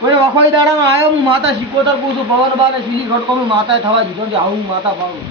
કોઈ વખોઈ દાડામાં આવ્યો હું માતા શીખોતર પૂછું પવન બાને સીલી ખટકો હું માતા થવા દીધો કે આવું માતા પાવું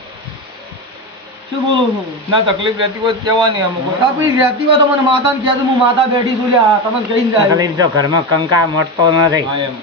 શું બોલું છું ના તકલીફ રહેતી હોય કેવાની અમુક તકલીફ રહેતી હોય તો મને માતાને કહે હું માતા બેઠી છું લ્યા તમને કહીને જાય તકલીફ તો ઘરમાં કંકા મળતો નથી. હા એમ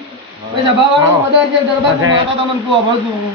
પછી સભાવાળો બધા છે દરબાર માતા તમને તું અભળતું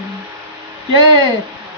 કે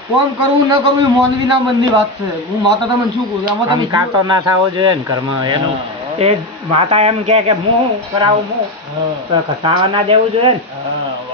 કોમ કરવું ન કરવું એ મોનવીના મનની વાત છે. હું માતા તમને શું કહું આમાં તમે કંકા તો ના થવો જોઈએ ને ઘરમાં એનું. એ માતા એમ કે હું કરાવું હું તો ખાવા ના દેવું જોઈએ ને.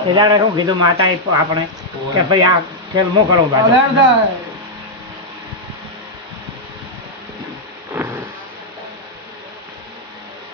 એ દાડે શું કીધું માતાએ આપણે કે ભાઈ આ ખેલ હું કરું બાજુ. અલર થાય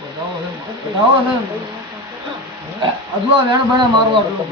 બતાવો છે હજુ આ વેણ બને મારું આટલું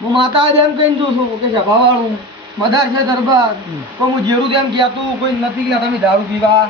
હું માતા આજે એમ કહીને જોઉં છું કે સભાવાળું મદાર છે દરબાર તો હું જેરું તેમ કહેતું કોઈ નથી કે તમે દારૂ પીવા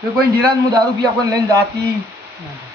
કે કોઈ નિરાન હું દારૂ પીવા કોઈ લઈને જાતી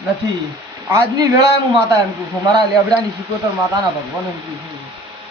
નથી. આજની વેળાએ હું માતા એમ કહું છું મારા લેબડાની શીખોતર માતાના ભગવાન એમ કહું છું.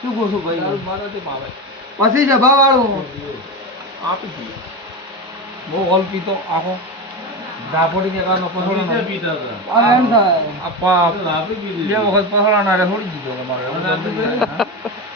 શું કહું છું ભાઈ પછી સભાવાળું આપી દઈએ બહુ હોલ પીતો આખો દાપોડી જગાનો પસોડો આ વેણ થાય આપા બે વખત પસોડા ના રે છોડી દીધો અમારે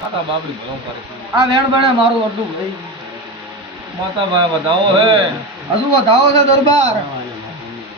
માતા બાપરી ભલો કરે આ વેણ બને મારું આટલું ભાઈ માતા ભાઈ બધાઓ હે હજુ વધાવો છે દરબાર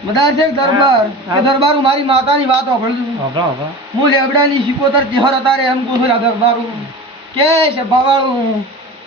બધા છે દરબાર કે દરબાર હું મારી માતાની વાત સાંભળું હું લેબડાની શીખોતર ચહેર અતારે એમ કહું છું દરબાર કે છે બાવાળું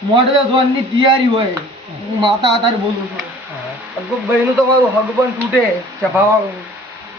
મોઢવે જોનની તૈયારી હોય હું માતા અતારે બોલું છું અગુક ભાઈનું તો મારું હગ પણ તૂટે છે બાવાળું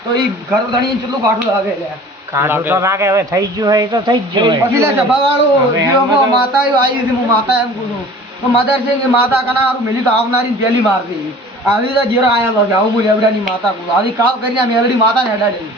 તો એ ઘર ધણી કેટલું કાઠું લાગે લે કાઢું તો લાગે હવે થઈ ગયું હોય તો થઈ જ ગયું પછી લે સભાવાળું જીવમાં માતા આવી હતી હું માતા એમ કહું છું તો મદર છે કે માતા કના હારું મેલી તો આવનારી પહેલી મારતી આવી રીતે ઘેર આયા કે આવું બોલ લેબડાની માતા બોલું આવી કાવ કરીને આ મેલડી માતાને હેડાડી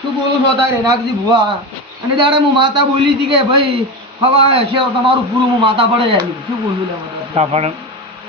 શું બોલું છું અત્યારે નાગજી ભુવા અને ત્યારે હું માતા બોલી હતી કે ભાઈ હવા હશે તમારું પૂરું હું માતા પડે જાય શું બોલું લે તો પણ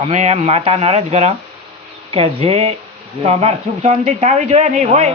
અમે એમ માતા નાર જ કરા કે જે તમારે સુખ શાંતિ થવી જોઈએ ને એ હોય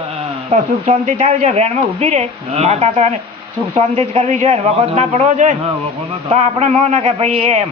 તો સુખ શાંતિ થવી જોઈએ વેણમાં ઊભી રહે માતા તો એને સુખ શાંતિ જ કરવી જોઈએ ને વખત ના પડવો જોઈએ ને તો આપણે મોને કે ભાઈ એમ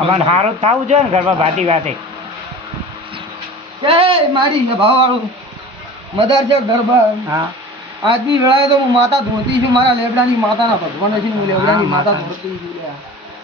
અમારે સારું જ થવું જોઈએ ને ઘરમાં ભાતી વાતે એ મારી ભાવવાળું મદર છે દરબાર હા આજની વેળાએ તો હું માતા ધોતી છું મારા લેબડાની માતાના ભગવાન છે હું લેબડાની માતા ધોતી છું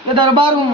એ દરબાર હું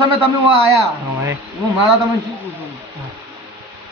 સમય તમે હું આયા હવે હું મારા તમને શું પૂછું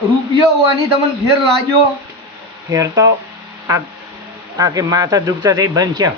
રૂપિયો હોવાની તમને ફેર લાગ્યો ફેર તો આ કે માથા દુખતા થઈ બંધ છે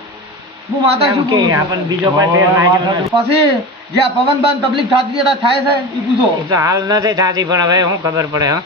હું માતા એમ શું કે પૂછું આપણને બીજો કોઈ ફેર લાગ્યો નથી. પછી જ્યાં પવનબાન તકલીફ થતી હતી થાય છે એ પૂછો એ તો હાલ નથી થતી પણ હવે શું ખબર પડે હા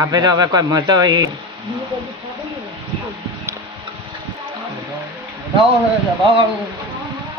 આપે તો હવે કોઈ મતો હોય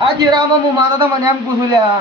આજે રામા હું માતા તમને એમ પૂછું લ્યા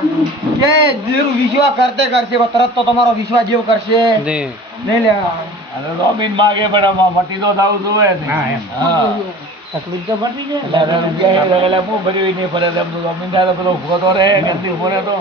કે જેરું વિશ્વાસ કરતે કરશે તરત તો તમારો વિશ્વાસ જેવો કરશે નહીં લ્યા અને રોબિન માગે પણ આમાં મટી તો થવું જોઈએ ને હા એમ હા તકલીફ તો પડતી છે એટલે રૂપિયા એટલે હું ભરી નહીં ફરે એમ તો રોબિન થાય તો પેલો ઉભો તો રહે ગંદી ઉભો રહે તો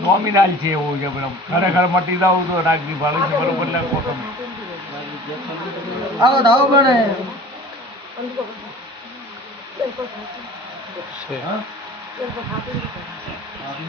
નોમિનાલ છે એવું છે પણ ખરેખર મટી જવું તો નાગરી ભાડે છે બરોબર લાગો તમે આવો ધાવો બને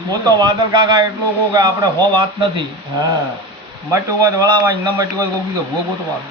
હું તો વાદળ કાકા એટલું કહું કે આપણે હો વાત નથી હા મટ્યું હોય વળાવાય ન મટ્યું હોય કોઈ બીજો ભોગવો તો આવે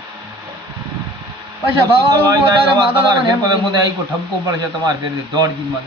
પછી ભાવાળું વધારે માતા તમને એમ ઠપકો પડશે તમારે ઘરે દોઢ જીમાં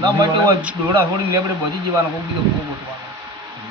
ન મટ્યું હોય દોડા છોડીને લેબડે બધી જીવાનો કોઈ બીજો ભોગવો તો આવે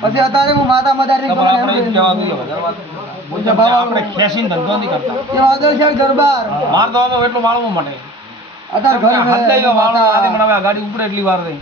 પછી અત્યારે હું માતા મદારી આપણે એ જ કહેવાનું છે વધારે વાત આપણે ખેંચીને ધંધો નહીં કરતા એ વાદળ છે દરબાર માર તો આમાં એટલું માળવું માટે અત્યારે ઘરે હંતાઈ માળવા આદિ માતા મને આ ગાડી ઉપરે એટલી વાર રહી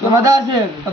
તો મદાર છે હું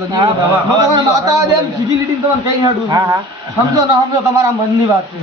તમને માતા એમ સીધી લીટી તમને કઈ હાડું હા હા સમજો ન સમજો તમારા મનની વાત છે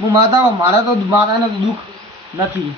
હું માતા મારા તો માતાને તો દુઃખ નથી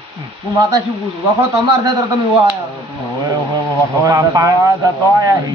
હું માતા શું પૂછું વખો તમારે છે તો તમે આયા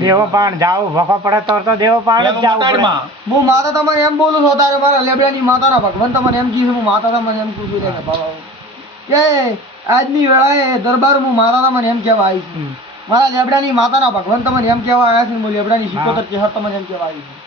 દેવો પાણ જાવ વખો પડે તો દેવો પાણ જ જાવ પડે. હું માતા તમને એમ બોલું છું અત્યારે મારા લેબડાની માતાના ભગવાન તમને એમ કીધું હું માતા તમને એમ પૂછું કે બાબા કે આજની વેળાએ દરબાર હું માતા તમને એમ કહેવા આવી છું મારા લેબડાની માતાના ભગવાન તમને એમ કહેવા આવ્યા છે હું લેબડાની શીખોતર ચહેર તમને એમ કહેવા આવી છું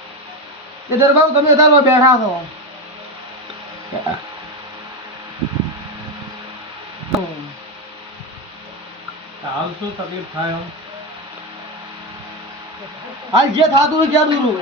કે દરબાર તમે અત્યારે બેઠા છો હાલ શું તકલીફ થાય હાલ જે થતું હોય ક્યાં દૂર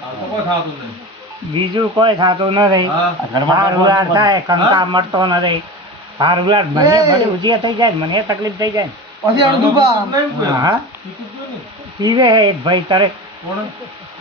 હાલ તો કોઈ થતું નહીં બીજું કોઈ થતું નથી હા. હાર ઉલાડ થાય કંકા મળતો નથી હાર ઉલાડ મને એ. ભલે ઉજિયા થઈ જાય મને તકલીફ થઈ જાય પછી અડધું બા નહીં કોઈ. હા પીવે હે એક ભાઈ તારે કોણ?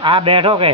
આ બેઠો કે